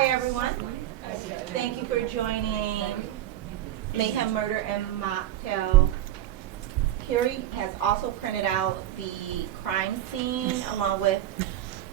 Hi, everyone. Thank you for joining Mayhem, Murder, and Mocktail. Carrie has also printed out the crime scene along with,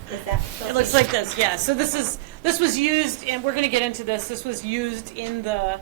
is that It looks like this, yeah. So this was used, and we're going to get into this. This was used in the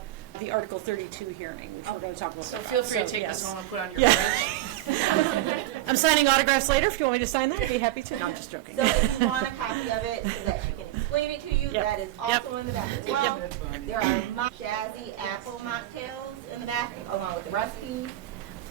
Article 32 hearing, which we're going to talk about. So feel free to take this home and put on your fridge. I'm signing autographs later. If you want me to sign that, I'd be happy to. No, I'm just joking. So if you want a copy of it so that she can explain it to you, that is also in the back as well. There are jazzy apple mocktails in the back along with the recipes.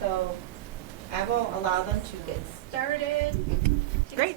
So I will allow them to get started. Great.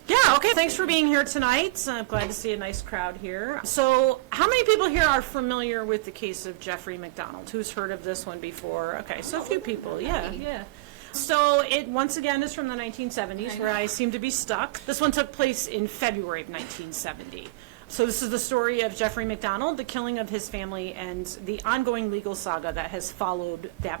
Yeah, okay, thanks for being here tonight. I'm glad to see a nice crowd here. So, how many people here are familiar with the case of Jeffery MacDonald? Who's heard of this one before? Okay, so a few people, yeah. So, it once again is from the 1970s, where I seem to be stuck. This one took place in February of 1970. So this is the story of Jeffery MacDonald, the killing of his family, and the ongoing legal saga that has followed that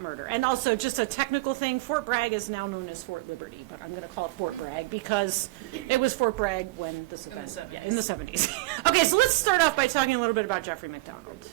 murder. And also, just a technical thing, Fort Bragg is now known as Fort Liberty, but I'm going to call it Fort Bragg because it was Fort Bragg when this event, in the 70s. Okay, so let's start off by talking a little bit about Jeffery MacDonald.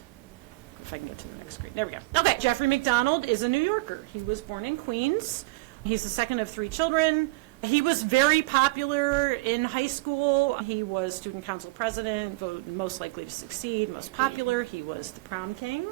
If I can get to the next screen. There we go. Okay, Jeffery MacDonald is a New Yorker. He was born in Queens. He's the second of 3 children. He was very popular in high school. He was student council president, most likely to succeed, most popular. He was the prom king.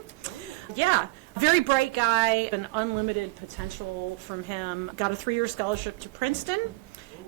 Yeah, very bright guy, an unlimited potential from him. Got a 3-year scholarship to Princeton,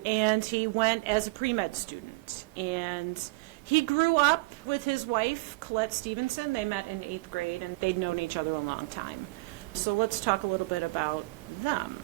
and he went as a pre-med student. And he grew up with his wife, Colette Stevenson. They met in 8th grade, and they'd known each other a long time. So let's talk a little bit about them.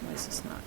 Why is this not?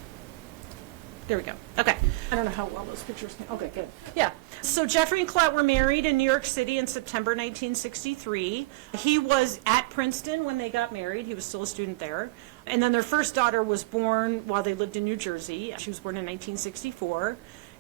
There we go. Okay. I don't know how well those pictures can. Okay, good. Yeah. So Jeffery and Colette were married in New York City in September 1963. He was at Princeton when they got married. He was still a student there. And then their first daughter was born while they lived in New Jersey. She was born in 1964.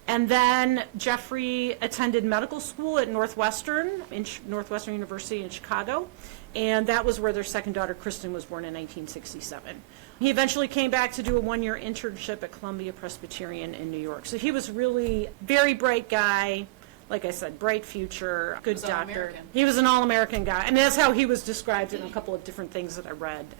And then Jeffery attended medical school at Northwestern University in Chicago. And that was where their second daughter, Kristen, was born in 1967. He eventually came back to do a 1-year internship at Columbia Presbyterian in New York. So he was really very bright guy, like I said, bright future, good doctor. He was an all-American guy. I mean, that's how he was described in a couple of different things that I read.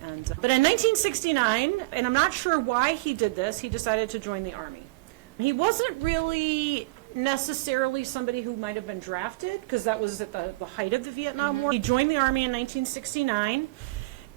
But in 1969, and I'm not sure why he did this, he decided to join the Army. He wasn't really necessarily somebody who might have been drafted, because that was at the height of the Vietnam War. He joined the Army in 1969.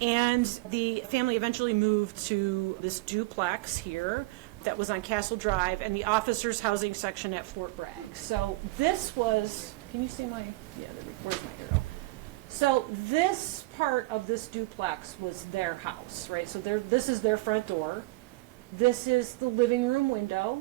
And the family eventually moved to this duplex here that was on Castle Drive and the officers' housing section at Fort Bragg. So this was, can you see my, where's my arrow? So this part of this duplex was their house, right? So this is their front door. This is the living room window.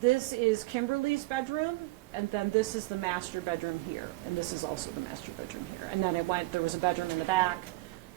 This is Kimberly's bedroom. And then this is the master bedroom here. And this is also the master bedroom here. And then there was a bedroom in the back.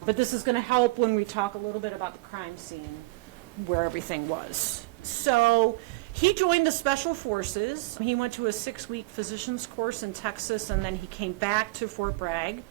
But this is going to help when we talk a little bit about the crime scene, where everything was. So he joined the Special Forces. He went to a 6-week physician's course in Texas, and then he came back to Fort Bragg.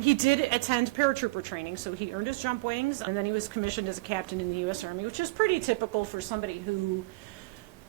He did attend paratrooper training, so he earned his jump wings, and then he was commissioned as a captain in the U.S. Army, which is pretty typical for somebody who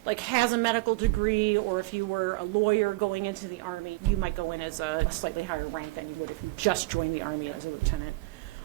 has a medical degree, or if you were a lawyer going into the Army, you might go in as a slightly higher rank than you would if you just joined the Army as a lieutenant.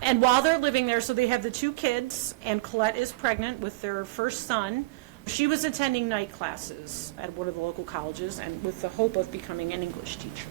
And while they're living there, so they have the 2 kids, and Colette is pregnant with their first son. She was attending night classes at one of the local colleges, and with the hope of becoming an English teacher.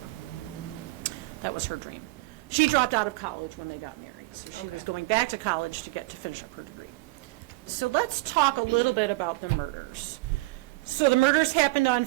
That was her dream. She dropped out of college when they got married, so she was going back to college to finish up her degree. So let's talk a little bit about the murders. So the murders happened in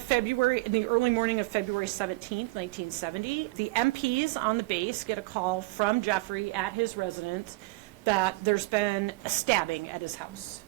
the early morning of February 17th, 1970. The MPs on the base get a call from Jeffery at his residence that there's been a stabbing at his house.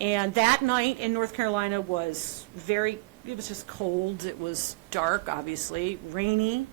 And that night in North Carolina was it was just cold. It was dark, obviously, rainy.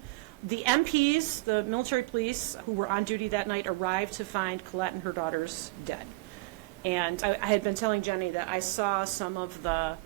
The MPs, the military police who were on duty that night, arrived to find Colette and her daughters dead. And I had been telling Jenny that I saw some of the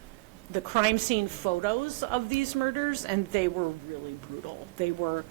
crime scene photos of these murders, and they were really brutal. They were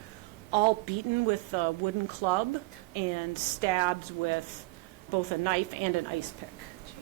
all beaten with a wooden club and stabbed with both a knife and an ice pick.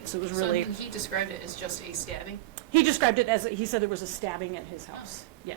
So it was really... So he described it as just a stabbing? He described it as, he said there was a stabbing at his house. Yeah.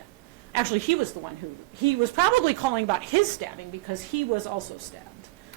Actually, he was the one he was probably calling about his stabbing because he was also stabbed.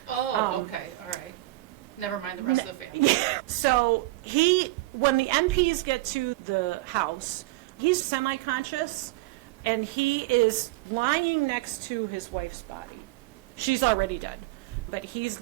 Oh, okay, all right. Never mind the rest of the family. So when the NPs get to the house, he's semi-conscious, and he is lying next to his wife's body. She's already dead, but he's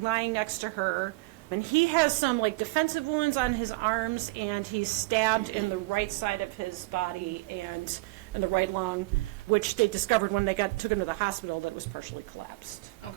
lying next to her, and he has some like defensive wounds on his arms, and he's stabbed in the right side of his body and in the right lung, which they discovered when they took him to the hospital that it was partially collapsed. Okay.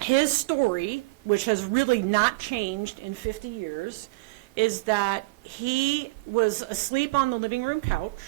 His story, which has really not changed in 50 years, is that he was asleep on the living room couch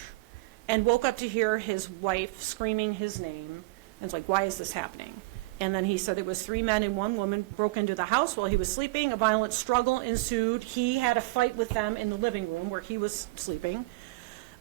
and woke up to hear his wife screaming his name, and was like, why is this happening? And then he said it was 3 men and 1 woman broke into the house while he was sleeping. A violent struggle ensued. He had a fight with them in the living room where he was sleeping.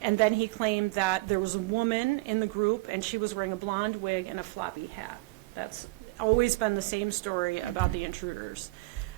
And then he claimed that there was a woman in the group, and she was wearing a blonde wig and a floppy hat. That's always been the same story about the intruders.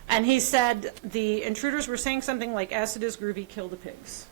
And he said the intruders were saying something like, acid is groovy, kill the pigs.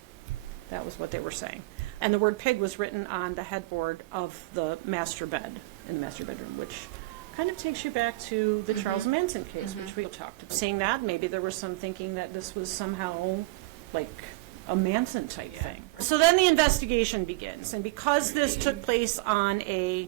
That was what they were saying. And the word pig was written on the headboard of the master bed, in the master bedroom, which kind of takes you back to the Charles Manson case, which we talked about. Seeing that, maybe there was some thinking that this was somehow like a Manson type thing. So then the investigation begins, and because this took place on a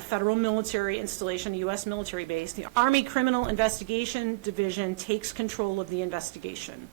federal military installation, a U.S. military base, the Army Criminal Investigation Division takes control of the investigation.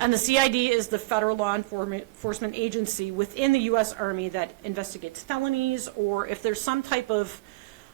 And the CID is the federal law enforcement agency within the U.S. Army that investigates felonies, or if there's some type of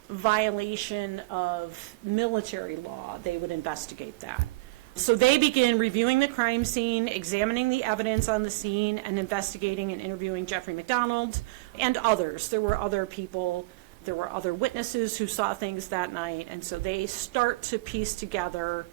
violation of military law, they would investigate that. So they begin reviewing the crime scene, examining the evidence on the scene, and investigating and interviewing Jeffery MacDonald and others. There were other people, there were other witnesses who saw things that night, and so they start to piece together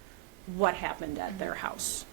what happened at their house.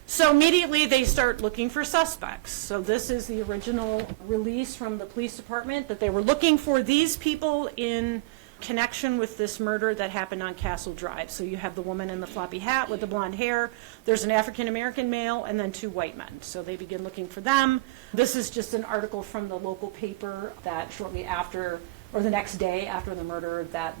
So immediately they start looking for suspects. So this is the original release from the police department, that they were looking for these people in connection with this murder that happened on Castle Drive. So you have the woman in the floppy hat with the blonde hair, there's an African-American male, and then 2 white men. So they begin looking for them. This is just an article from the local paper that shortly after, or the next day after the murder, that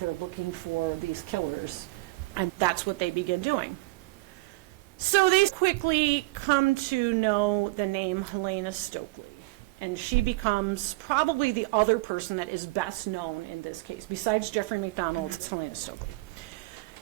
they're looking for these killers. And that's what they begin doing. So they quickly come to know the name Helena Stokely. And she becomes probably the other person that is best known in this case. Besides Jeffery MacDonald, it's Helena Stokely.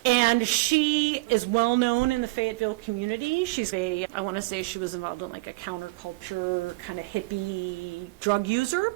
And she is well known in the Fayetteville community. She's I want to say she was involved in like a counterculture, kind of hippie drug user.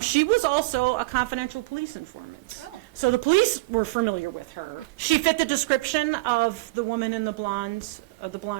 She was also a confidential police informant. Oh. So the police were familiar with her. She fit the description of the woman in the blonde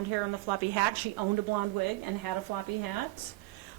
hair and the floppy hat. She owned a blonde wig and had a floppy hat.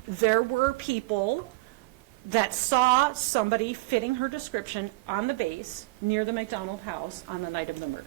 There were people that saw somebody fitting her description on the base near the MacDonald house on the night of the murder.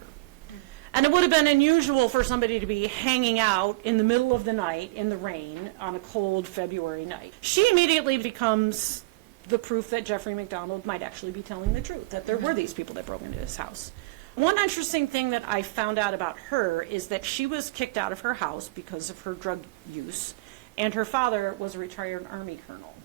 And it would have been unusual for somebody to be hanging out in the middle of the night in the rain on a cold February night. She immediately becomes the proof that Jeffery MacDonald might actually be telling the truth, that there were these people that broke into his house. One interesting thing that I found out about her is that she was kicked out of her house because of her drug use, and her father was a retired Army colonel.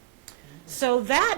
So that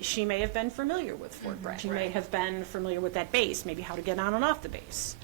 she may have been familiar with Fort Bragg. She may have been familiar with that base, maybe how to get on and off the base.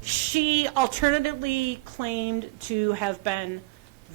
She alternatively claimed to have been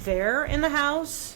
there in the house.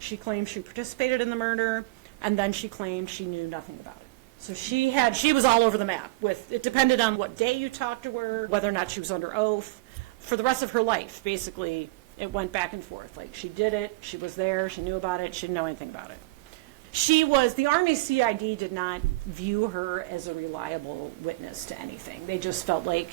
She claimed she participated in the murder, and then she claimed she knew nothing about it. So she was all over the map. It depended on what day you talked to her, whether or not she was under oath. For the rest of her life, basically, it went back and forth. Like, she did it, she was there, she knew about it, she didn't know anything about it. The Army CID did not view her as a reliable witness to anything. They just felt like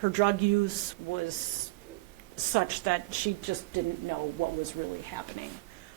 her drug use was such that she just didn't know what was really happening.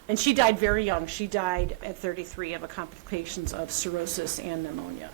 And she died very young. She died at 33 of complications of cirrhosis and pneumonia.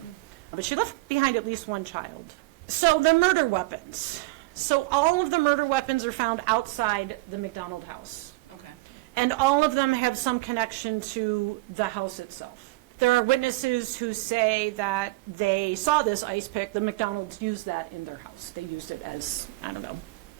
But she left behind at least 1 child. So the murder weapons. So all of the murder weapons are found outside the MacDonald house. Okay. And all of them have some connection to the house itself. There are witnesses who say that they saw this ice pick. The MacDonalds used that in their house. They used it as,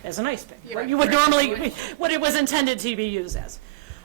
as an ice pick. Yeah, what you would normally, what it was intended to be used as.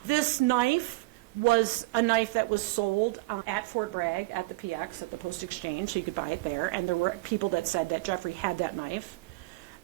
This knife was a knife that was sold at Fort Bragg at the PX, at the Post Exchange, so you could buy it there, and there were people that said that Jeffrey had that knife.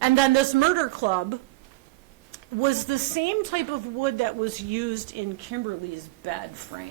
And then this murder club was the same type of wood that was used in Kimberly's bed frame.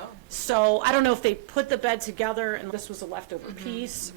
Oh. So I don't know if they put the bed together and this was a leftover piece,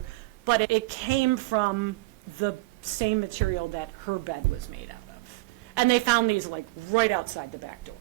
but it came from the same material that her bed was made out of. And they found these like right outside the back door.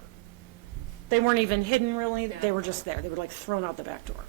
They weren't even hidden really, they were just there. They were like thrown out the back door.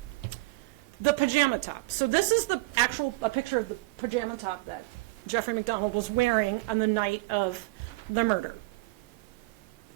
The pajama top. So this is a picture of the pajama top that Jeffrey MacDonald was wearing on the night of the murder.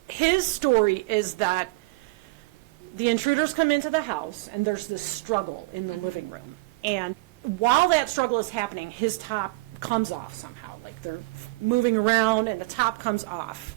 His story is that the intruders come into the house and there's this struggle in the living room. And while that struggle is happening, his top comes off somehow. Like they're moving around and the top comes off.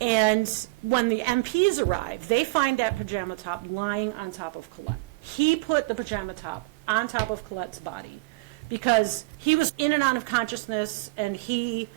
And when the MPs arrive, they find that pajama top lying on top of Colette. He put the pajama top on top of Colette's body because he was in and out of consciousness and he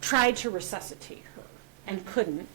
tried to resuscitate her and couldn't,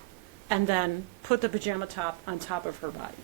and then put the pajama top on top of her body.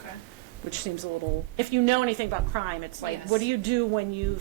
Okay. Which seems a little, if you know anything about crime, it's like, Yes. what do you do when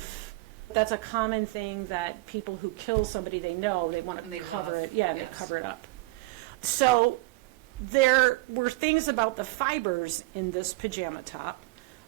that's a common thing that people who kill somebody they know, they want And to they cover love. it, yeah, and Yes. they cover it up. So there were things about the fibers in this pajama top.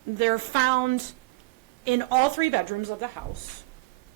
They're found in all 3 bedrooms of the house.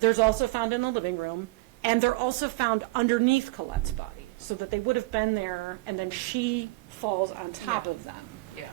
There's also found in the living room, and they're also found underneath Colette's body, so that they would have been there, and then she falls on top of them. Yeah.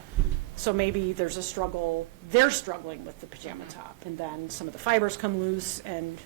So maybe there's a struggle, they're struggling with the pajama top, and then some of the fibers come loose, and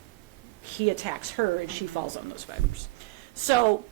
he attacks her, and she falls on those fibers. So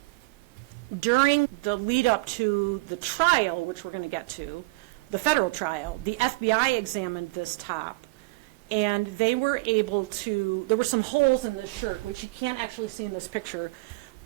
during the lead up to the trial, which we're going to get to, the federal trial, the FBI examined this top, and they were able to, there were some holes in this shirt, which you can't actually see in this picture,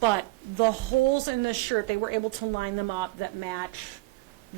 but the holes in this shirt, they were able to line them up that match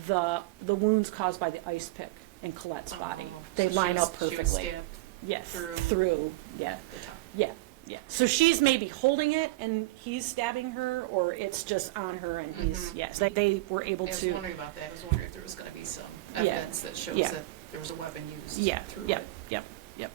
the wounds caused by the ice pick in Colette's body. They So line she was- up she was perfectly. stabbed Yes, through yeah, the top. yeah, yeah. So she's maybe holding it and he's stabbing her, or it's just on her and he's, yes, they were able I was to. wondering about that. I was wondering if there was going to be some Yeah. evidence that shows Yeah. that there was a weapon used Yeah, through yep, it. yep, yep.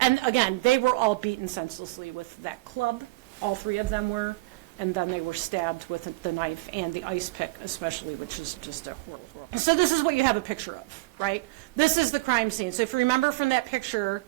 And again, they were all beaten senselessly with that club, all 3 of them were, and then they were stabbed with the knife and the ice pick especially, which is just a horrible. So this is what you have a picture of, right? This is the crime scene. So if you remember from that picture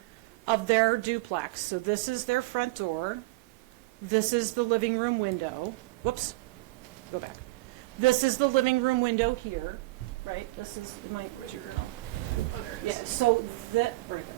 of their duplex, so this is their front door, this is the living room window, whoops, go back. This is the living room window here, right? This is, where's your girl? Oh, there it is. Yeah, so that, right there.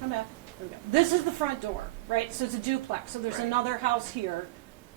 Come back. There we go. This is the front door, right? So it's a duplex. So there's Right. another house here.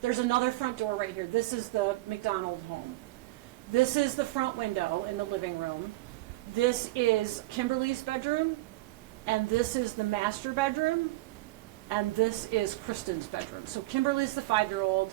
There's another front door right here. This is the MacDonald home. This is the front window in the living room. This is Kimberly's bedroom, and this is the master bedroom, and this is Kristen's bedroom. So Kimberly's the 5-year-old.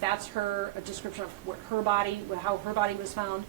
That's her, a description of what her body, how her body was found.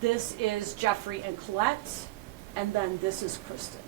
This is Jeffrey and Colette, and then this is Kristen.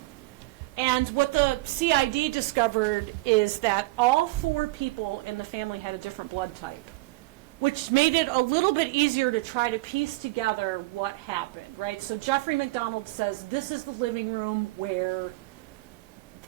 And what the CID discovered is that all 4 people in the family had a different blood type, which made it a little bit easier to try to piece together what happened, right? So Jeffrey MacDonald says this is the living room where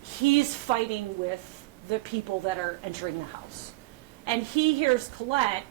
he's fighting with the people that are entering the house. And he hears Colette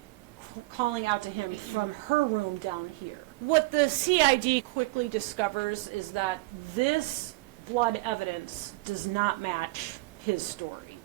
calling out to him from her room down here. What the CID quickly discovers is that this blood evidence does not match his story.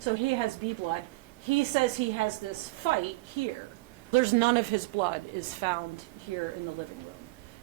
So he has B blood. He says he has this fight here. There's none of his blood is found here in the living room.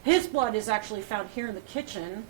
His blood is actually found here in the kitchen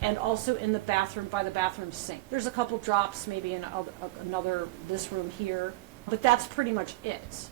and also in the bathroom, by the bathroom sink. There's a couple drops maybe in this room here, but that's pretty much it.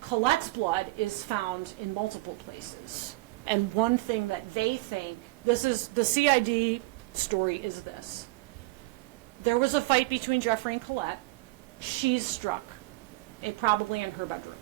Colette's blood is found in multiple places. And one thing that they think, this is, the CID story is this. There was a fight between Jeffrey and Colette. She's struck, probably in her bedroom,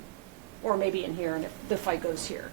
or maybe in here, and the fight goes here.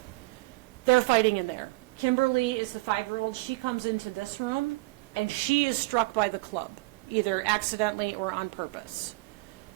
They're fighting in there. Kimberly is the 5-year-old. She comes into this room, and she is struck by the club, either accidentally or on purpose.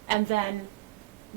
And then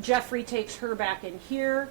Jeffrey takes her back in here,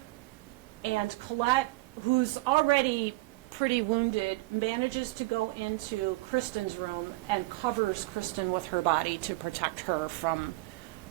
and Colette, who's already pretty wounded, manages to go into Kristen's room and covers Kristen with her body to protect her from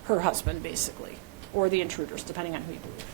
her husband, basically, or the intruders, depending on who you believe.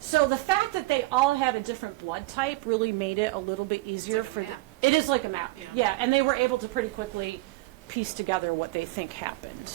So the fact that they all had a different blood type really made it a little bit easier for them. It is like a map, yeah, and they were able to pretty quickly piece together what they think happened.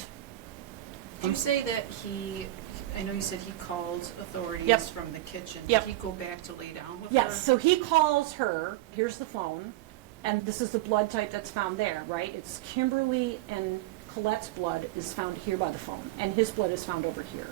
Did you say that I know you said he called authorities from the kitchen. Did he go back to lay down with her? Yes, so he calls her, here's the phone, and this is the blood type that's found there, right? It's Kimberly and Colette's blood is found here by the phone, and his blood is found over here.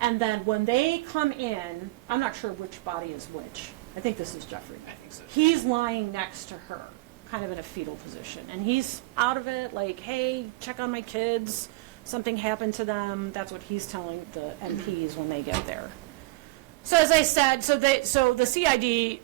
And then when they come in, I'm not sure which body is which. I think this is Jeffrey. I think so. He's lying next to her, kind of in a fetal position. And he's out of it, like, hey, check on my kids. Something happened to them. That's what he's telling the MPs when they get there. So as I said, so the CID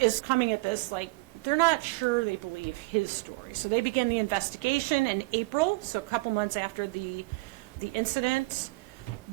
is coming at this, like, they're not sure they believe his story. So they begin the investigation in April, so a couple months after the incident.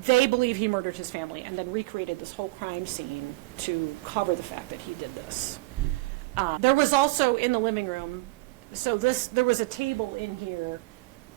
They believe he murdered his family and then recreated this whole crime scene to cover the fact that he did this. There was also in the living room, there was a table in here,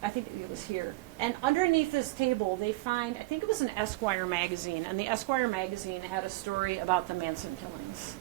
I think it was here, and underneath this table they find, I think it was an Esquire magazine, and the Esquire magazine had a story about the Manson killings.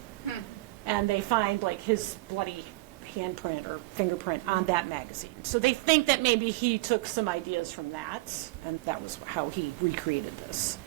And they find like his bloody handprint or fingerprint on that magazine. So they think that maybe he took some ideas from that, and that was how he recreated this.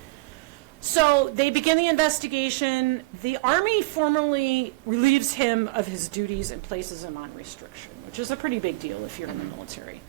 So they begin the investigation. The Army formally relieves him of his duties and places him on restriction, which is a pretty big deal if you're in the military.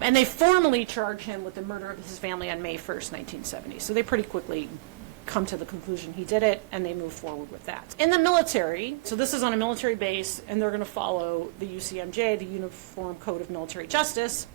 And they formally charge him with the murder of his family on May 1st, 1970. So they pretty quickly come to the conclusion he did it, and they move forward with that. In the military, so this is on a military base, and they're going to follow the UCMJ, the Uniform Code of Military Justice.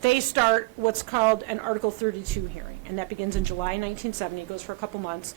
They start what's called an Article 32 hearing, and that begins in July 1970, goes for a couple months.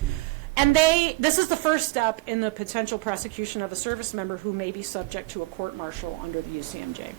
And this is the first step in the potential prosecution of a service member who may be subject to a court-martial under the UCMJ.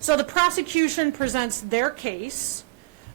So the prosecution presents their case,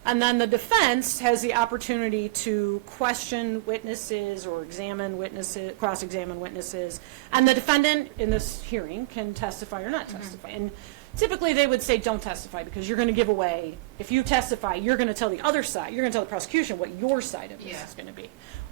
and then the defense has the opportunity to question witnesses or examine witnesses, cross-examine witnesses, and the defendant in this hearing can testify or not testify. And typically they would say don't testify because you're going to give away, if you testify, you're going to tell the other side, you're going to tell the prosecution what your side of this is going to be.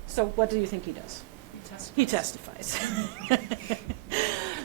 So what do you think he does? He testifies.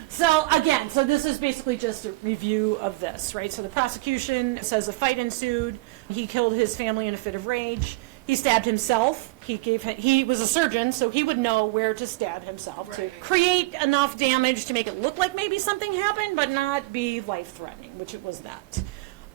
So again, so this is basically just a review of this, right? So the prosecution says a fight ensued. He killed his family in a fit of rage. He stabbed himself. He was a surgeon, so he would know where to stab himself to create enough damage to make it look like maybe something happened, but not be life-threatening, which it was that.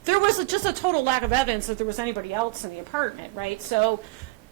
There was just a total lack of evidence that there was anybody else in the apartment, right? So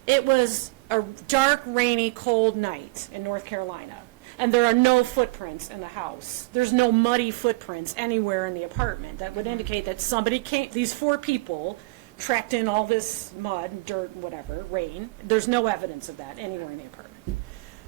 it was a dark, rainy, cold night in North Carolina. And there are no footprints in the house. There's no muddy footprints anywhere in the apartment. That would indicate that somebody came, these 4 people tracked in all this mud, dirt, whatever, rain. There's no evidence of that anywhere in the apartment.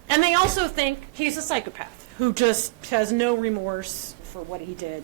And they also think he's a psychopath who just has no remorse for what he did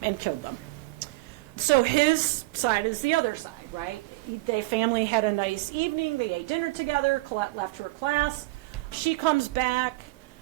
and killed them. So his side is the other side, right? Their family had a nice evening. They ate dinner together. Colette left her class. She comes back.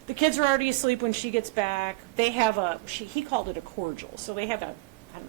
The kids are already asleep when she gets back. They have he called it a cordial. So they have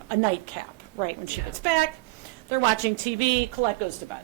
a nightcap, right, when she gets back. They're watching TV. Colette goes to bed.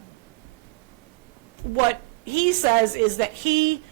What he says is that he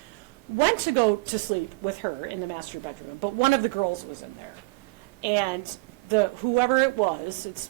went to go to sleep with her in the master bedroom, but one of the girls was in there. And whoever it was,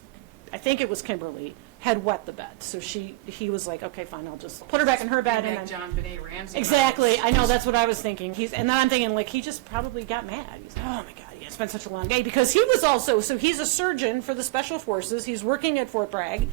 I think it was Kimberly, had wet the bed. So he was like, okay, fine, I'll just put her back in her bed. And then, John Benet Ramsey. Exactly. I know, that's what I was thinking. And then I'm thinking, like, he just probably got mad. He's like, oh my God, it's been such a long day. Because he was also, so he's a surgeon for the Special Forces. He's working at Fort Bragg.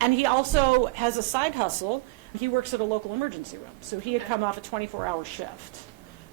And he also has a side hustle. He works at a local emergency room. So he had come off a 24-hour shift.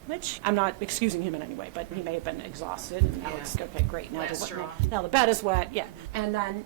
Which, I'm not excusing him in any way, but he may have been exhausted. And now it's, okay, great. Now the bed is wet. Yeah. And then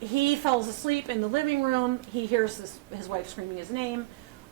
he falls asleep in the living room. He hears his wife screaming his name.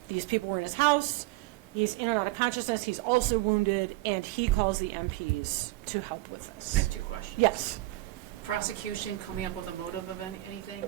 These people were in his house. He's in and out of consciousness. He's also wounded, and he calls the MPs to help with this. I have 2 questions. Yes. Prosecution coming up with a motive of anything?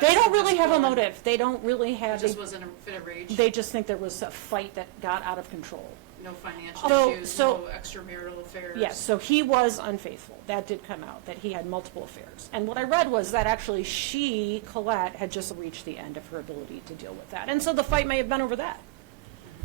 They don't really have a motive. They don't really have. It just was in a fit of rage? They just think there was a fight that got out of control. No financial issues, no extramarital affairs. Yes, so he was unfaithful. That did come out, that he had multiple affairs. And what I read was that actually Colette, had just reached the end of her ability to deal with that. And so the fight may have been over that.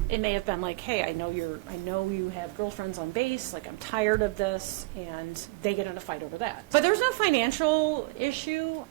It may have been like, hey, I know you have girlfriends on base, like I'm tired of this, and they get in a fight over that. But there's no financial issue,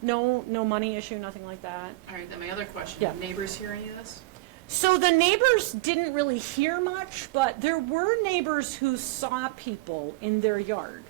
no money issue, nothing like that. All right, then my other question, Yeah. neighbors hear any of this? So the neighbors didn't really hear much, but there were neighbors who saw people in their yard,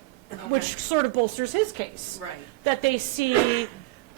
which sort of bolsters his case. Right. That they see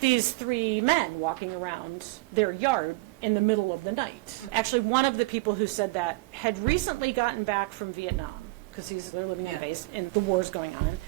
these 3 men walking around their yard in the middle of the night. Actually, one of the people who said that had recently gotten back from Vietnam, because they're living on base and the war's going on.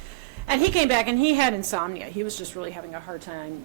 And he came back and he had insomnia. He was just really having a hard time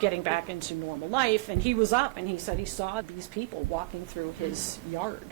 getting back into normal life, and he was up and he said he saw these people walking through his yard.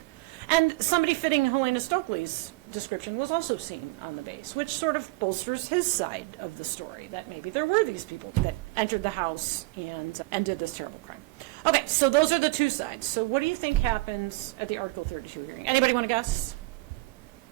And somebody fitting Helena Stokely's description was also seen on the base, which sort of bolsters his side of the story, that maybe there were these people that entered the house and did this terrible crime. Okay, so those are the 2 sides. So what do you think happens at the Article 32 hearing? Anybody want to guess?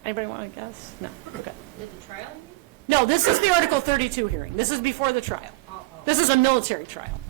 Anybody want to guess? No. Okay. Did the trial? No, this is the Article 32 hearing. This is before the trial. This is a military trial.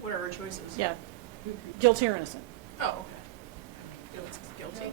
What are our choices? Yeah. Guilty or innocent. Oh, okay. Guilty.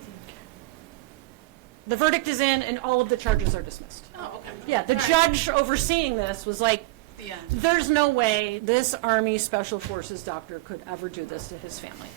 The verdict is in and all of the charges are dismissed. Oh, okay. Yeah, the judge overseeing this was like, The end. there's no way this Army Special Forces doctor could ever do this to his family.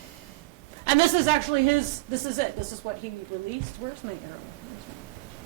And this is actually this is it. This is what he released. Where's my arrow?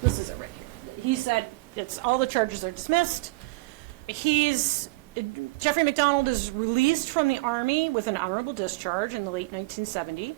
This is it right here. He said all the charges are dismissed. Jeffery MacDonald is released from the Army with an honorable discharge in the late 1970.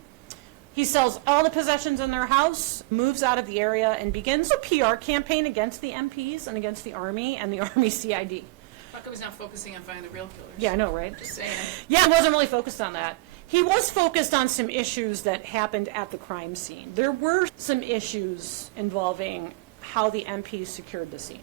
He sells all the possessions in their house, moves out of the area, and begins a PR campaign against the MPs and against the Army and the Army CID. How come he's not focusing on finding the real killers? Yeah, I know, right? Just saying. Yeah, he wasn't really focused on that. He was focused on some issues that happened at the crime scene. There were some issues involving how the MPs secured the scene.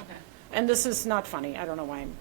Okay. And this is not funny. I don't know why I'm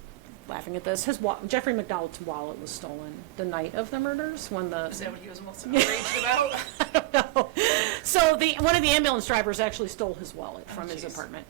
laughing at this. Jeffrey MacDonald's wallet was stolen the night of the murders when the... Is that what he was most outraged about? I don't know. So one of the ambulance drivers actually stole his wallet from his apartment.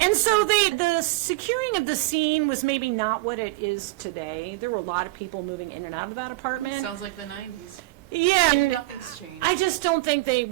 And so the securing of the scene was maybe not what it is today. There were a lot of people moving in and out of that apartment. Sounds like the 90s. Yeah, and Nothing's changed. I just don't think they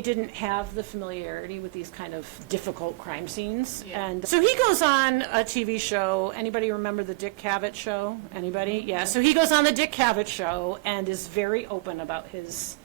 didn't have the familiarity with these kind of difficult crime scenes. Yeah. And so he goes on a TV show. Anybody remember the Dick Cavett show? Anybody? Yeah, so he goes on the Dick Cavett show and is very open about his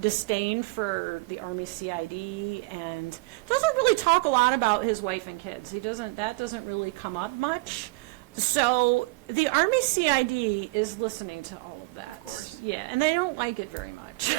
disdain for the Army CID and doesn't really talk a lot about his wife and kids. That doesn't really come up much. So the Army CID is listening to all of that. Of course. Yeah, and they don't like it very much.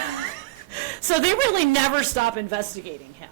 So they really never stop investigating him.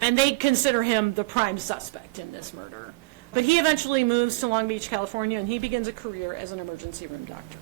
And they consider him the prime suspect in this murder. But he eventually moves to Long Beach, California, and he begins a career as an emergency room doctor.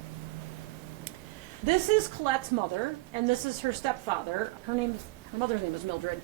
This is Colette's mother, and this is her stepfather. Her mother's name is Mildred.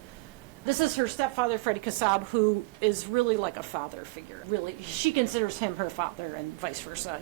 This is her stepfather, Freddie Kassab, who is really like a father figure. Really, she considers him her father, and vice versa.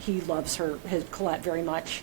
He loves Colette very much.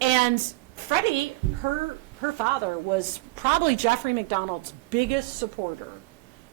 And Freddie, her father, was probably Jeffery MacDonald's biggest supporter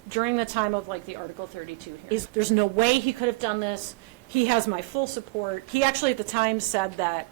during the time of like the Article 32 hearings. There's no way he could have done this. He has my full support. He actually at the time said that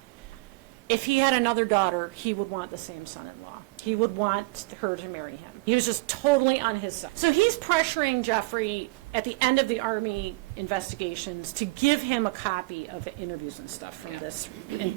if he had another daughter, he would want the same son-in-law. He would want her to marry him. He was just totally on his side. So he's pressuring Jeffrey at the end of the Army investigations to give him a copy of the interviews and stuff from this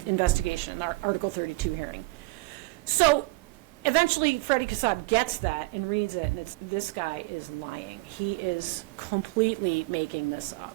investigation, our Article 32 hearing. So eventually Freddie Kassab gets that and reads it, and this guy is lying. He is completely making this up.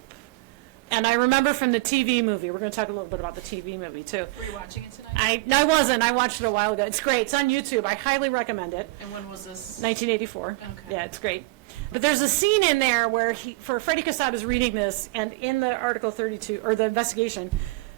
And I remember from the TV movie, we're going to talk a little bit about the TV movie too. Were you watching it tonight? I wasn't. I watched it a while ago. It's great. It's on YouTube. I highly recommend it. And when was this? 1984. Okay. Yeah, it's great. But there's a scene in there where Freddie Kassab is reading this, and in the Article 32, or the investigation,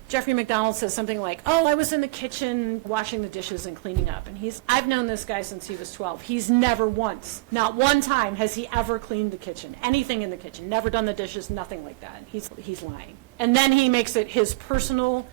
Jeffery MacDonald says something like, "Oh, I was in the kitchen washing the dishes and cleaning up." And I've known this guy since he was 12. He's never once, not one time, has he ever cleaned the kitchen, anything in the kitchen, never done the dishes, nothing like that. He's lying. And then he makes it his personal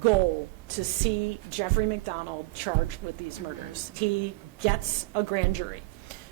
goal to see Jeffery MacDonald charged with these murders. He gets a grand jury.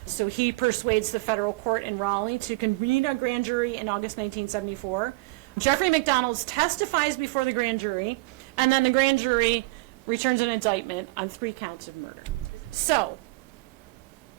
So he persuades the federal court in Raleigh to convene a grand jury in August 1974. Jeffery MacDonald testifies before the grand jury, and then the grand jury returns an indictment on 3 counts of murder. So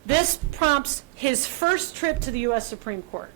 this prompts his first trip to the U.S. Supreme Court.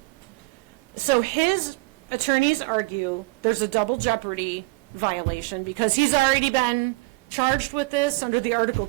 So his attorneys argue there's a double jeopardy violation because he's already been charged with this under the Article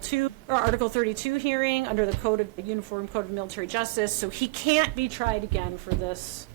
32 hearing under the Uniform Code of Military Justice, so he can't be tried again for this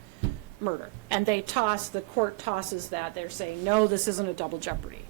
murder. And the court tosses that. They're saying, no, this isn't a double jeopardy.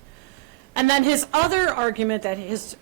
And then his other argument that his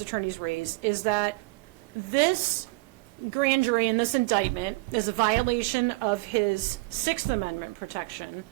attorneys raise is that this grand jury and this indictment is a violation of his Sixth Amendment protection,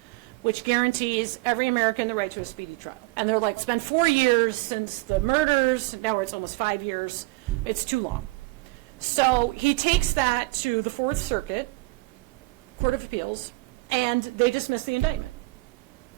which guarantees every American the right to a speedy trial. And they're like, it's been 4 years since the murders, now it's almost 5 years, it's too long. So he takes that to the Fourth Circuit Court of Appeals, and they dismiss the indictment.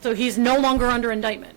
So he's no longer under indictment.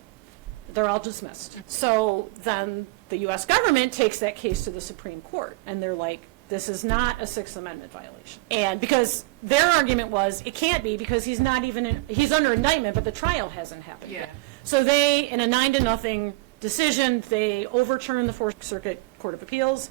They're all dismissed. So then the U.S. government takes that case to the Supreme Court, and they're like, this is not a Sixth Amendment violation. And because their argument was, it can't be because he's under indictment, but the trial hasn't happened yet. So they, in a 9-0 decision, they overturn the Fourth Circuit Court of Appeals.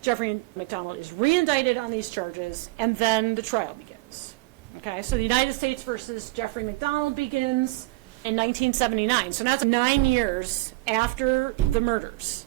Jeffery MacDonald is re-indicted on these charges, and then the trial begins. Okay, so the United States versus Jeffery MacDonald begins in 1979. So that's 9 years after the murders.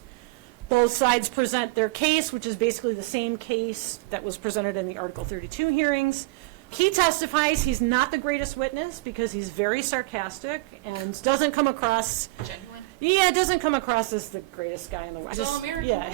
Both sides present their case, which is basically the same case that was presented in the Article 32 hearings. He testifies. He's not the greatest witness because he's very sarcastic and doesn't come across... Genuine? Yeah, doesn't come across as the greatest guy in the world. It's all American. Yeah.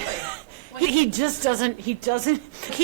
He just doesn't... He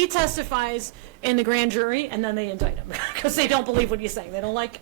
testifies in the grand jury, and then they indict him because they don't believe what he's saying. They don't like...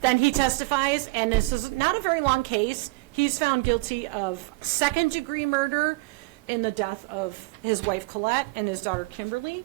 Then he testifies, and this is not a very long case. He's found guilty of second-degree murder in the death of his wife Colette and his daughter Kimberly,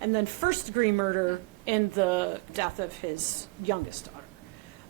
and then first-degree murder in the death of his youngest daughter.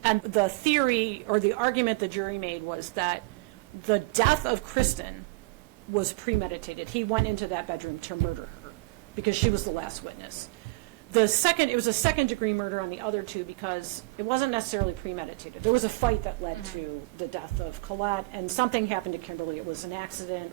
And the theory or the argument the jury made was that the death of Kristen was premeditated. He went into that bedroom to murder her because she was the last witness. It was a second-degree murder on the other two because it wasn't necessarily premeditated. There was a fight that led to the death of Colette, and something happened to Kimberly. It was an accident,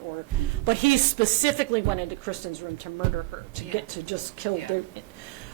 but he specifically went into Kristen's room to murder her, to just kill her.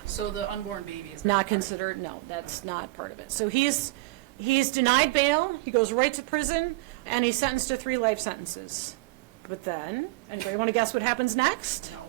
So the unborn baby is Not considered, no, that's not part of it. So he's denied bail, he goes right to prison, and he's sentenced to 3 life sentences. But then, anybody want to guess what happens next? No.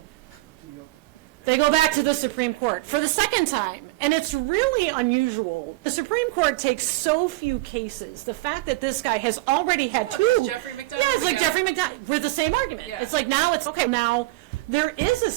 They go back to the Supreme Court for the second time, and it's really unusual. The Supreme Court takes so few cases. The fact that this guy has already had 2. Jeffery MacDonald. Yeah, it's like Jeffery MacDonald with the same argument. Yeah. It's like now there is a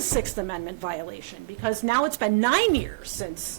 Sixth Amendment violation because now it's been 9 years since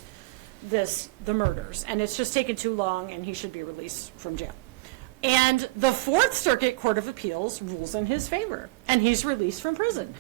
the murders, and it's just taken too long, and he should be released from jail. And the Fourth Circuit Court of Appeals rules in his favor, and he's released from prison.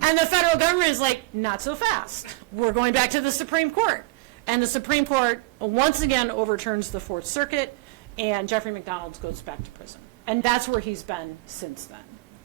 And the federal government is like, not so fast. We're going back to the Supreme Court. And the Supreme Court once again overturns the Fourth Circuit, and Jeffery MacDonald goes back to prison. And that's where he's been since then.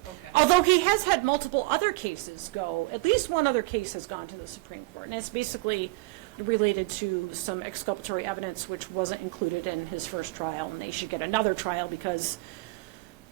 Okay. Although he has had multiple other cases go, at least one other case has gone to the Supreme Court, and it's basically related to some exculpatory evidence which wasn't included in his first trial, and they should get another trial because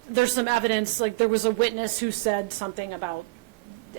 there's some evidence, like there was a witness who said something about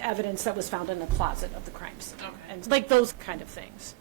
evidence that was found in the closet of the crime scene, and like those kind of things.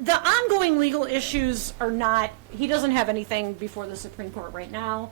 The ongoing legal issues are not, he doesn't have anything before the Supreme Court right now.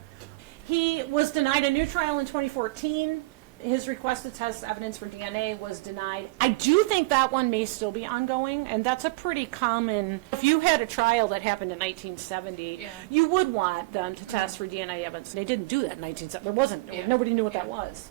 He was denied a new trial in 2014. His request to test evidence for DNA was denied. I do think that one may still be ongoing, and that's a pretty common, if you had a trial that happened in 1970, you would want them to test for DNA evidence. They didn't do that in 1970. There wasn't, nobody knew what that was.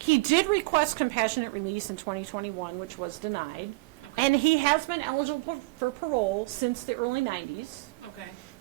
He did request compassionate release in 2021, which was denied, and he has been eligible for parole since the early 90s,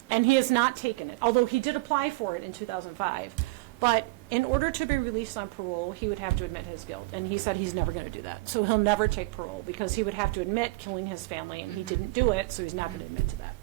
and he has not taken it, although he did apply for it in 2005. But in order to be released on parole, he would have to admit his guilt, and he said he's never going to do that. So he'll never take parole because he would have to admit killing his family, and he didn't do it, so he's not going to admit to that.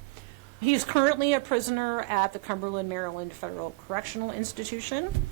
He's currently a prisoner at the Cumberland, Maryland Federal Correctional Institution.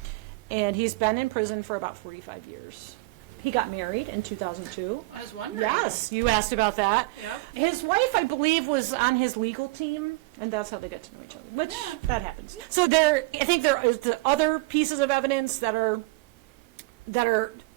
and he's been in prison for about 45 years. He got married in 2002. I was wondering. Yes, you asked about that. Yep. His wife, I believe, was on his legal team, and that's how they got to know each other, which that happens. So I think there is the other pieces of evidence that are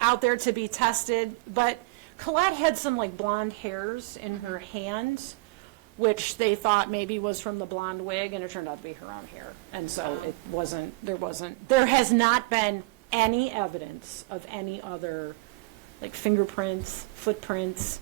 out there to be tested, but Colette had some like blonde hairs in her hand, which they thought maybe was from the blonde wig, and it turned out to be her own hair. And so there has not been any evidence of any other, like fingerprints, footprints,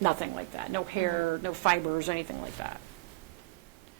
nothing like that. No hair, no fibers, anything like that.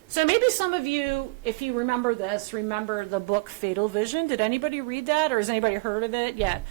So maybe some of you, if you remember this, remember the book Fatal Vision. Did anybody read that, or has anybody heard of it yet?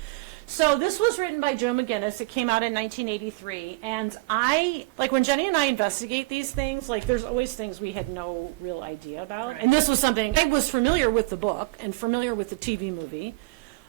So this was written by Joe McGinnis. It came out in 1983. And when Jenny and I investigate these things, like there's always things we had no real idea about. Right. And this was something, I was familiar with the book and familiar with the TV movie,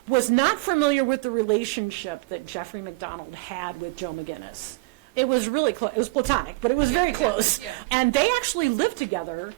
was not familiar with the relationship that Jeffery MacDonald had with Joe McGinnis. It was really close. It was platonic, but it was very close. Yeah. And they actually lived together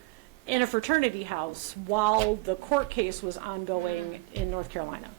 in a fraternity house while the court case was ongoing in North Carolina.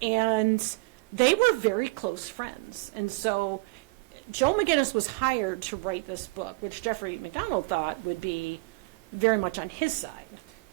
And they were very close friends. And so Joe McGinnis was hired to write this book, which Jeffery MacDonald thought would be very much on his side.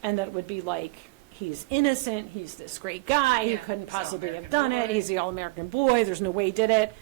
And that would be like, he's innocent, he's this great guy, he couldn't possibly have done it, he's the all-American boy, there's no way he did it.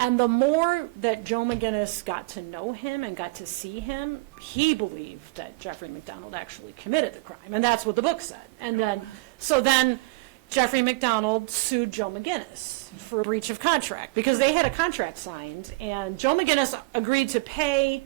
And the more that Joe McGinnis got to know him and got to see him, he believed that Jeffery MacDonald actually committed the crime. And that's what the book said. And then Jeffery MacDonald sued Joe McGinnis for breach of contract because they had a contract signed, and Joe McGinnis agreed to pay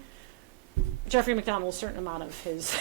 Jeffery MacDonald a certain amount of his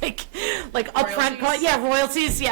like upfront royalties,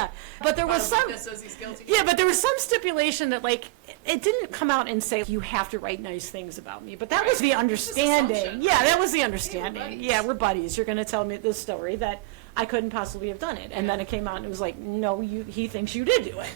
but there was some that says he's guilty. but there was some stipulation that like it didn't come out and say you have to write nice things about me, but that was the understanding. That was the understanding. We're buddies. You're going to tell me this story that I couldn't possibly have done it. And then it came out and it was like, no, he thinks you did do it.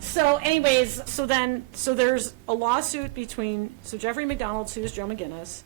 So anyways, so there's a lawsuit so Jeffery MacDonald sues Joe McGinnis.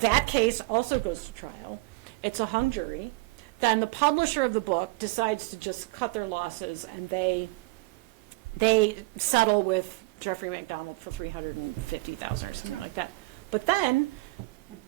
That case also goes to trial. It's a hung jury. Then the publisher of the book decides to just cut their losses, and they settle with Jeffery MacDonald for $350,000 or something like that. But then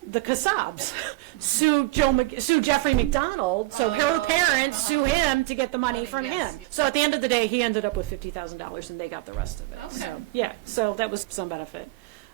the Kassabs sue Jeffery MacDonald, so her parents sue him to get the money from him. So at the end of the day, he ended up with $50,000, and they got the rest of it. Okay. So that was some benefit.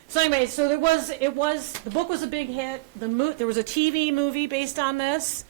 So anyway, so the book was a big hit. There was a TV movie based on this,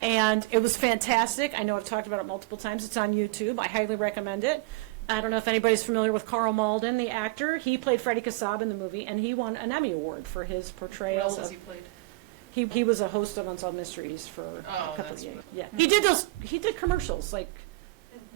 and it was fantastic. I know I've talked about it multiple times. It's on YouTube. I highly recommend it. I don't know if anybody's familiar with Carl Malden, the actor. He played Freddie Kassab in the movie, and he won an Emmy Award for his portrayal. What else has he played? He was a host of Unsolved Mysteries for a couple of years. Yeah, he did commercials like,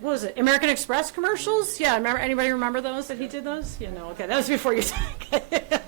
what was it? American Express commercials? Yeah, anybody remember those that he did those? Yeah, no, okay, that was before your time.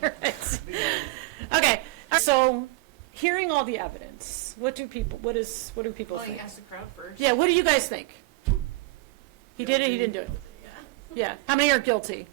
Right. Okay, so hearing all the evidence, what do people think? Well, he asked the crowd first. Yeah, what do you guys think? He did it, he didn't do it? Yeah. How many are guilty?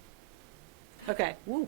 Okay. Woo.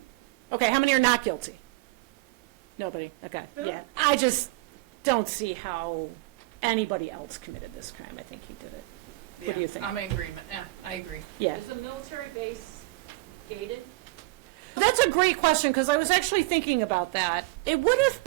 Okay, how many are not guilty? Nobody. Okay. Yeah. I just don't see how anybody else committed this crime. I think he did it. What do you think? I'm in agreement. Yeah, I agree. Yeah. Is the military base gated? That's a great question, because I was actually thinking about that. There would have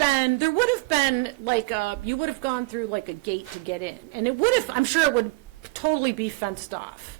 been like you would have gone through like a gate to get in, and I'm sure it would totally be fenced off.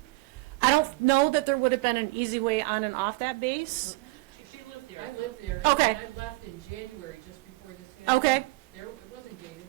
I don't know that there would have been an easy way on and off that base. She lived there. I lived there. Okay. And I left in January just before this happened. Okay. It wasn't gated.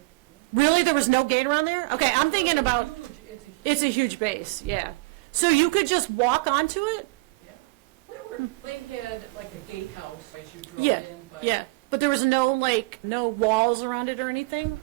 Really? There was no gate around there? Okay, I'm thinking about, it's a huge base, yeah. So you could just walk onto it? They had like a gatehouse as you drove Yeah, in, but yeah. But there was no walls around it or anything?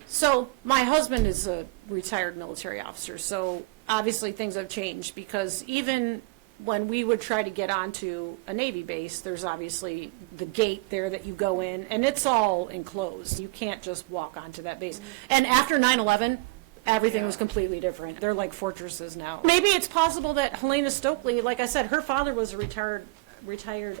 So my husband is a retired military officer, so obviously things have changed, because even when we would try to get onto a Navy base, there's obviously the gate there that you go in, and it's all enclosed. You can't just walk onto that base. And after 9/11, everything was completely different. They're like fortresses now. Maybe it's possible that Helena Stokely, like I said, her father was a retired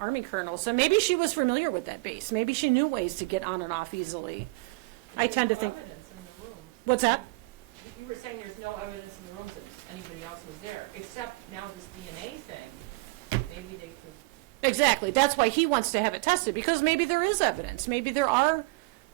Army colonel, so maybe she was familiar with that base. Maybe she knew ways to get on and off easily. I tend to think. evidence in the room. What's that? You were saying there's no evidence in the rooms that anybody else was there, except Exactly. That's why he wants to have it tested, because maybe there is evidence. Maybe there are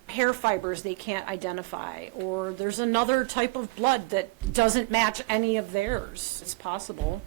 hair fibers they can't identify, or there's another type of blood that doesn't match any of theirs. It's possible.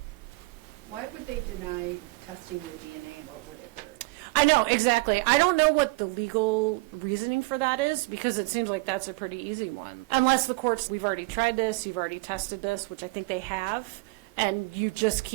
Why would they deny testing your DNA and what would it hurt? I know, exactly. I don't know what the legal reasoning for that is, because it seems like that's a pretty easy one. Unless the courts, we've already tried this, you've already tested this, which I think they have, and you just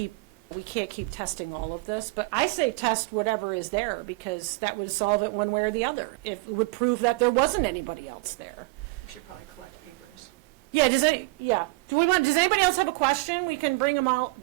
we can't keep testing all of this. But I say test whatever is there, because that would solve it one way or the other. If it would prove that there wasn't anybody else there. We should probably collect papers. Yeah, does anybody else have a question? We can bring them out,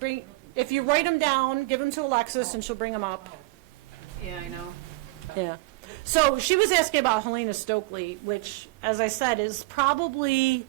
if you write them down, give them to Alexis and she'll bring them up. Yeah, I know. Yeah. So she was asking about Helena Stokely, which, as I said, is probably,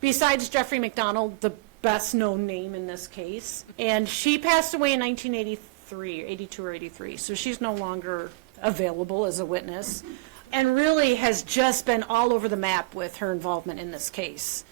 besides Jeffrey MacDonald, the best known name in this case. And she passed away in 1983, 82 or 83, so she's no longer available as a witness, and really has just been all over the map with her involvement in this case.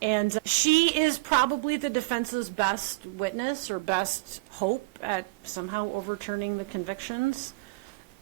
And she is probably the defense's best witness or best hope at somehow overturning the convictions.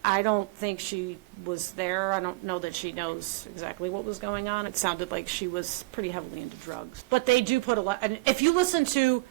I don't think she was there. I don't know that she knows exactly what was going on. It sounded like she was pretty heavily into drugs. But they do put a lot, and if you listen to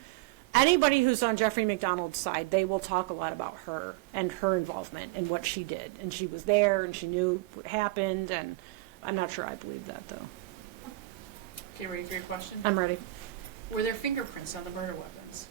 anybody who's on Jeffrey MacDonald's side, they will talk a lot about her and her involvement and what she did. And she was there and she knew what happened, and I'm not sure I believe that, though. Okay, ready for your question? I'm ready. Were there fingerprints on the murder weapons?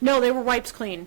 No, they were wiped clean.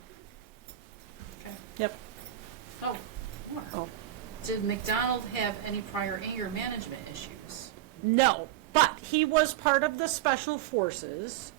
Okay. Yep. Oh, more. Oh. Did MacDonald have any prior anger management issues? No, but he was part of the special forces,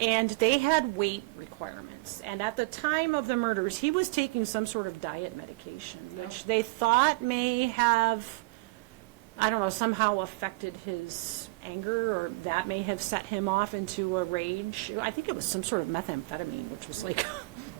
and they had weight requirements. And at the time of the murders, he was taking some sort of diet medication, which they thought may have, I don't know, somehow affected his anger, or that may have set him off into a rage. I think it was some sort of methamphetamine, which was like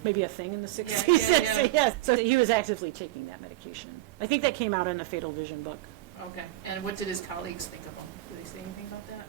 maybe a thing in the 60s. Yeah. Yes. So he was actively taking that medication. I think that came out in the Fatal Vision book. Okay. And what did his colleagues think of him? Did they say anything about that?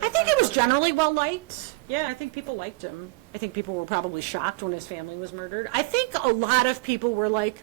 I think it was generally well liked. Yeah, I think people liked him. I think people were probably shocked when his family was murdered. I think a lot of people were like,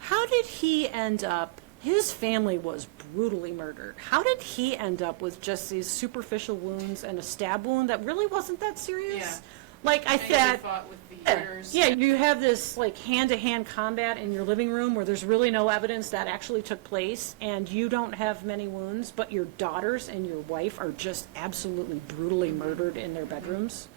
how did he end up, his family was brutally murdered. How did he end up with just these superficial wounds and a stab wound that really wasn't that serious? Yeah. Like I And they said, fought with the ears. yeah, you have this like hand-to-hand combat in your living room where there's really no evidence that actually took place, and you don't have many wounds, but your daughters and your wife are just absolutely brutally murdered in their bedrooms.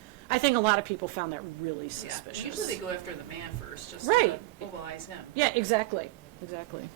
I think a lot of people found that really suspicious. Yeah. Usually they go after the man first, just Right. to mobilize him. Yeah, exactly. Exactly.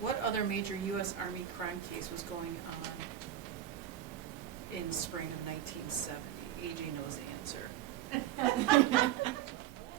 What other major U.S. Army crime case was going on in spring of 1970? AJ knows the answer.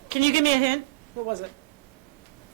Can you give me a hint? What was it?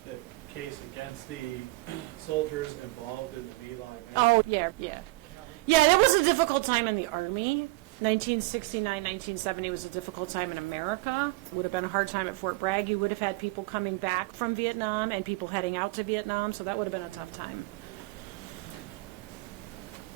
The case against the soldiers involved in the V-Line. Oh, yeah. Yeah, that was a difficult time in the Army. 1969, 1970 was a difficult time in America. Would have been a hard time at Fort Bragg. You would have had people coming back from Vietnam and people heading out to Vietnam, so that would have been a tough time.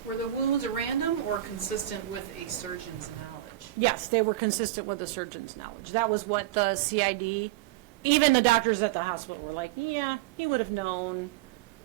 Were the wounds random or consistent with a surgeon's knowledge? Yes, they were consistent with the surgeon's knowledge. That was what the CID, even the doctors at the hospital were like, yeah, he would have known.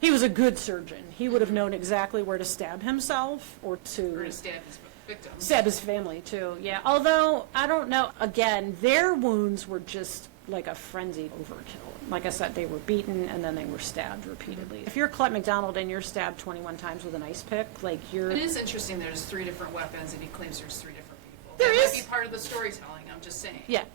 He was a good surgeon. He would have known exactly where to stab himself or Or to stab his victim? stab his family, too, yeah. Although, I don't know, again, their wounds were just like a frenzied overkill. Like I said, they were beaten and then they were stabbed repeatedly. If you're Clett MacDonald and you're stabbed 21 times with an ice pick, like you're... It is interesting there's 3 different weapons and he claims there's 3 different people. There that is- might be part of the storytelling, I'm just saying. Yeah.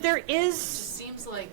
There It is... just seems like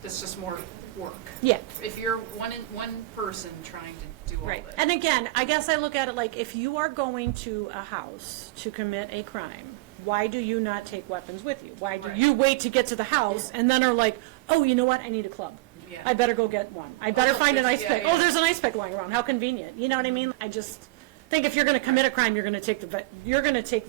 there's just more work. Yeah. If you're one person trying to do all Right. this. And again, I guess I look at it like if you are going to a house to commit a crime, why do you not take weapons with you? Why do Right. you wait to get to the house and then are like, oh, you know what, I need a club. Yeah. I better go get one. I better Oh, find an ice yeah, pick. yeah. Oh, there's an ice pick lying around. How convenient. You know what I mean? I just think if you're going to commit a crime, you're going to take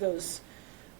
those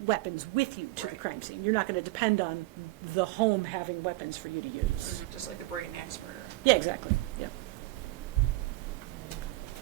weapons with you to the Right. crime scene. You're not going to depend on the home having weapons for you to use. Just like the Brayton Axe murder. Yeah, exactly. Yeah.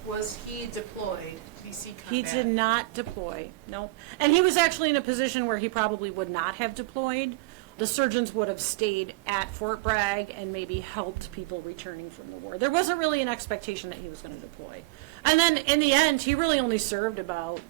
Was he deployed? Did he see combat? He did not deploy, no. And he was actually in a position where he probably would not have deployed. The surgeons would have stayed at Fort Bragg and maybe helped people returning from the war. There wasn't really an expectation that he was going to deploy. And then in the end, he really only served about,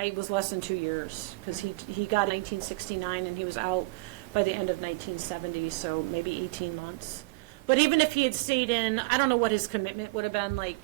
it was less than 2 years, because he got in 1969 and he was out by the end of 1970, so maybe 18 months. But even if he had stayed in, I don't know what his commitment would have been, like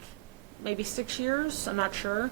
maybe 6 years, I'm not sure.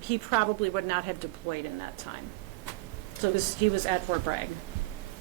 He probably would not have deployed in that time. So he was at Fort Bragg.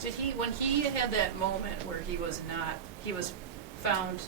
Did he, when he had that moment where he was found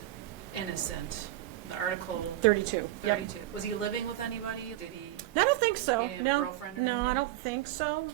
innocent, the article 32. 32, was he living with anybody? Did he? I don't think so. He had a No, girlfriend or no, I anything? don't think so.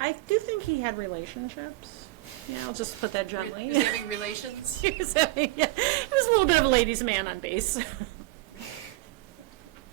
I do think he had relationships. Yeah, I'll just put that gently. Was he having relations? He was having, yeah, he was a little bit of a ladies' man on base.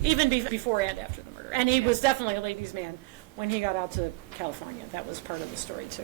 Even before and after the murder. And he was definitely a ladies' man when he got out to California. That was part of the story, too.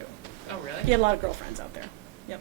Oh, really? He had a lot of girlfriends out there. Yep.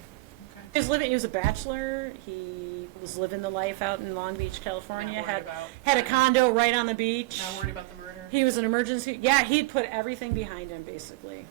Okay. He was a bachelor. He was living the life out in Long Beach, California. Not worried about- Had a condo right on the beach. Not worried about the murder? He was an emergency. Yeah, he'd put everything behind him, basically.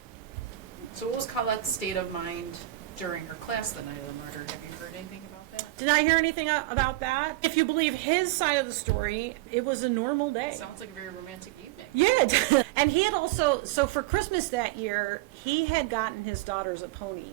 So what was Colette's state of mind during her class the night of the murder? Have you heard anything about that? Did I hear anything about that? If you believe his side of the story, it was a normal day. Sounds like a very romantic evening. Yeah, and he had also, so for Christmas that year, he had gotten his daughters a pony.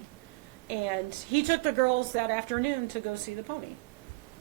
And he took the girls that afternoon to go see the pony.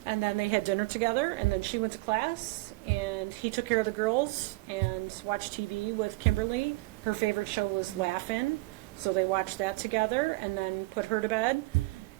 And then they had dinner together, and then she went to class, and he took care of the girls and watched TV with Kimberly. Her favorite show was Laugh-In, so they watched that together and then put her to bed.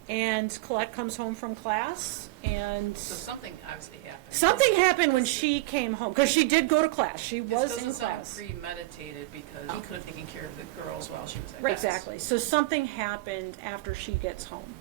And Colette comes home from class, and So something obviously happened. something happened when she came home, because she did go to class. She This was doesn't in sound class. premeditated because he could have taken care of the girls while she was at Right, class. exactly. So something happened after she gets home.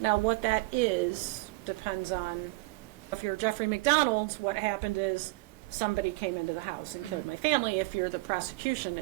Now, what that is depends on, if you're Jeffrey MacDonald, what happened is somebody came into the house and killed my family. If you're the prosecution,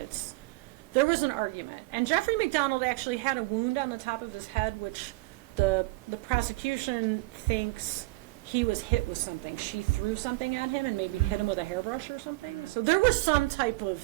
there was an argument. And Jeffrey MacDonald actually had a wound on the top of his head, which the prosecution thinks he was hit with something. She threw something at him and maybe hit him with a hairbrush or something. So there was some type of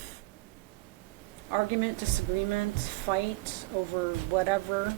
argument, disagreement, fight over whatever.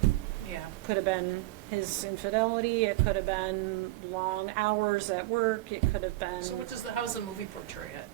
Yeah. Could have been his infidelity, it could have been long hours at work, it could have been So how does the movie portray it?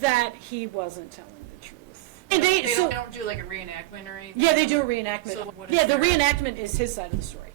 that he wasn't telling the truth. And They so, don't do like a reenactment or anything? yeah, they do a reenactment. So what is Yeah, the their- reenactment is his side of the story.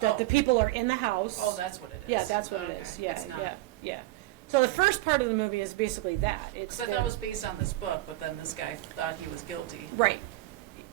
That the Oh. people are in the house. Oh, that's what it is. Yeah, that's what it Okay. is. Yeah, It's not- yeah, yeah. So the first part of the movie is basically that. It's Because I thought it was based on this book, but then this guy thought he was guilty. right.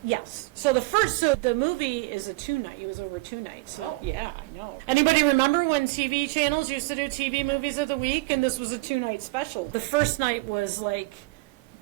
Yes. So the movie is a 2-night. It was over 2 nights. So, Oh. yeah, I know. Anybody remember when TV channels used to do TV movies of the week, and this was a 2-night special? The first night was like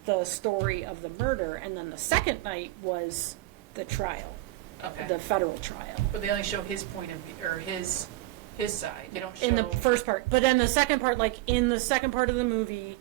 the story of the murder, and then the second night was the trial, Okay. the federal trial. But they only show his point of view, or his side. They don't show. In the first part, but in the second part, like in the second part of the movie,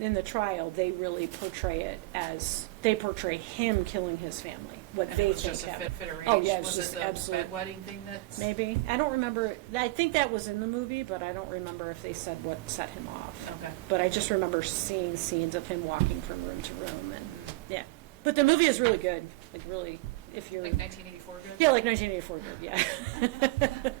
in the trial, they really portray it as they portray him killing his family. What And they it was think just a happened. fit arranged. Oh yeah, it's Was just it the absolute. bedwetting thing that's Maybe I don't remember. I think that was in the movie, but I don't remember if they said what set him off. Okay. But I just remember seeing scenes of him walking from room to room, and yeah. But the movie is really good. Like really, if you're Like 1984 good? yeah, like 1984 good. Yeah.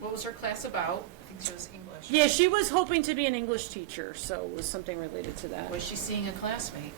What was her class about? I think she was English. Yeah, she was hoping to be an English teacher, so it was something related to that. Was she seeing a classmate?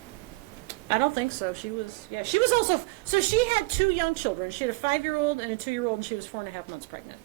I don't think so. She was also, so she had 2 young children. She had a 5-year-old and a 2-year-old, and she was 4.5 months pregnant.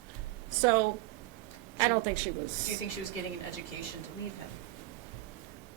So, I don't think she was. Do you think she was getting an education to leave him?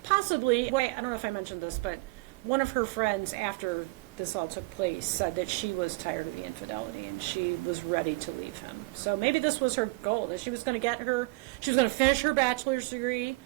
Possibly. Wait, I don't know if I mentioned this, but one of her friends, after this all took place, said that she was tired of the infidelity and she was ready to leave him. So maybe this was her goal, that she was going to finish her bachelor's degree,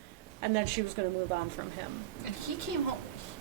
and then she was going to move on from him. And he came home.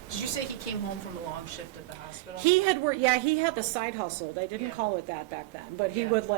Did you say he came home from the long shift at the hospital? He had worked, yeah, he had the side hustle. They didn't Yeah. call it that back then, but he Yeah. would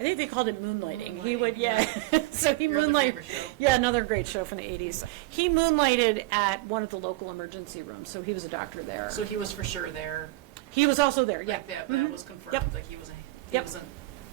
I think they called it moonlighting. He Moonlighting, would, yeah. So he Your other moonlighted. favorite show. Yeah, another great show from the 80s. He moonlighted at one of the local emergency rooms, so he was a doctor there. So he was for sure there. He was also there, yeah. Like that Mhm. was confirmed. Yep. Like he wasn't Yep.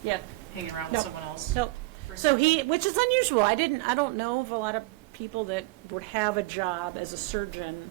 Yeah. hanging around Nope. with someone else. Nope. For So sure. which is unusual. I don't know of a lot of people that would have a job as a surgeon,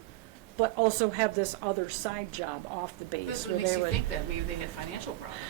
but also have this other side job off the base. This where makes they you would, think that maybe they had financial problems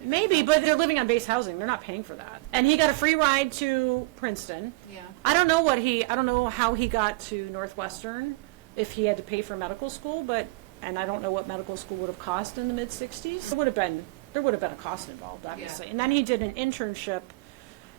then. maybe, but they're living on base housing. They're not paying for that. And he got a free ride to Princeton. Yeah. I don't know how he got to Northwestern, if he had to pay for medical school, and I don't know what medical school would have cost in the mid-60s. There would have been a cost involved, obviously. Yeah. And then he did an internship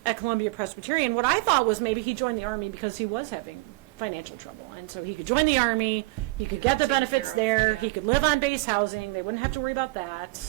at Columbia Presbyterian. What I thought was maybe he joined the Army because he was having financial trouble. And so he could join the Army, he could get the Taken benefits care of, there, yeah. he could live on base housing, they wouldn't have to worry about that.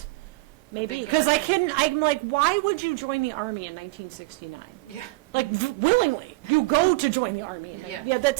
Maybe. They Because couldn't. I'm like, why would you join the Army in 1969? Yeah. Like, willingly, you go to join the Army. Yeah. That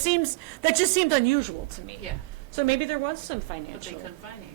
just seemed unusual to me. Yeah. So maybe there was some But they financial. couldn't find anything.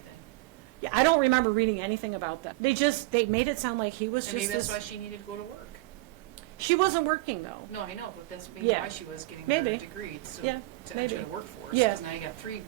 Yeah, I don't remember reading anything about that. They made it sound like he was And maybe just that's this. why she needed to go to work. She wasn't working though. No, I know, but that's maybe Yeah. why she was getting Maybe. her degree, so Yeah, to enter maybe. the workforce. Yeah. Because now you got three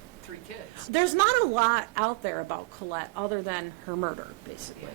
kids. There's not a lot out there about Colette other than her murder, basically. Yeah.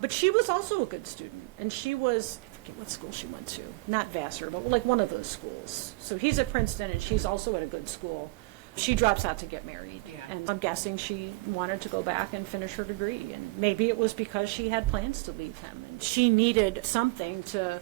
But she was also a good student, and she was, I forget what school she went to. Not Vassar, but like one of those schools. So he's at Princeton, and she's also at a good school. She drops out to get married, Yeah. and I'm guessing she wanted to go back and finish her degree. And maybe it was because she had plans to leave him, and she needed something to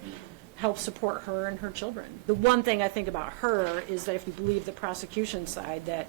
help support her and her children. The one thing I think about her is that if you believe the prosecution side, that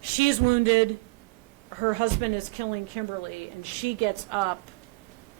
she's wounded, her husband is killing Kimberly, and she gets up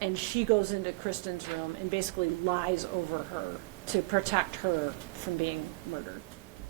and she goes into Kristen's room and basically lies over her to protect her from being murdered.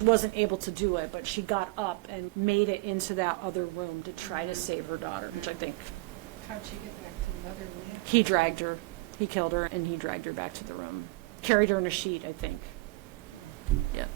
Wasn't able to do it, but she got up and made it into that other room to try to save her daughter, which I think How'd she get back to the other room? he dragged her. He killed her, and he dragged her back to the room. Carried her in a sheet, I think. Yeah.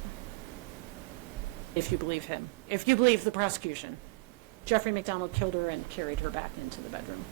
If you believe him. If you believe the prosecution. Jeffery MacDonald killed her and carried her back into the bedroom.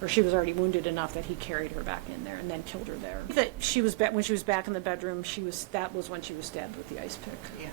Or she was already wounded enough that he carried her back in there and then killed her there. That she was when she was back in the bedroom, that was when she was stabbed with the ice pick. Yeah.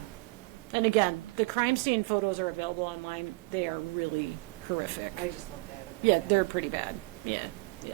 And again, the crime scene photos are available online. They are really horrific. I just looked at it. Yeah, they're pretty bad. Yeah, yeah.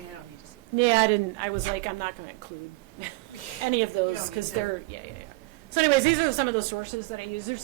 You don't need to see. Yeah, I was like, I'm not going to include any of those because they're, yeah. So anyways, these are some of the sources that I use. There's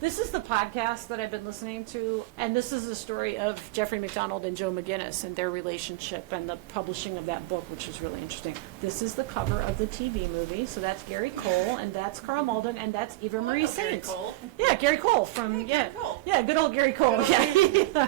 this is the podcast that I've been listening to, and this is the story of Jeffery MacDonald and Joe McGinnis and their relationship and the publishing of that book, which is really interesting. This is the cover of the TV movie, so that's Gary Cole, and that's Carl Malden, and that's Eva Marie Saint. Yeah, Gary Cole from, Gary Cole. Yeah, good old Gary Cole. Yeah,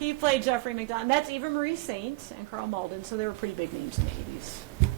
he played Jeffery MacDonald. That's Eva Marie Saint and Carl Malden, so they were pretty big names in the 80s.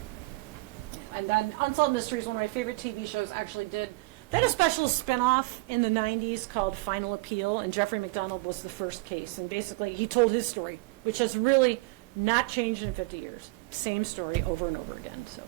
And then Unsolved Mysteries, one of my favorite TV shows, actually did a special spin-off in the 90s called Final Appeal, and Jeffery MacDonald was the first case. And basically, he told his story, which has really not changed in 50 years. Same story over and over again. So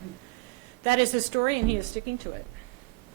that is his story, and he is sticking to it,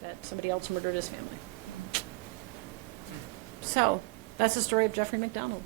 that somebody else murdered his family. So that's the story of Jeffery MacDonald.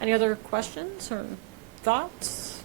Any other questions or thoughts?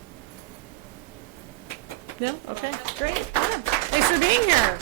No? Okay, great. Yeah. Thanks for being here.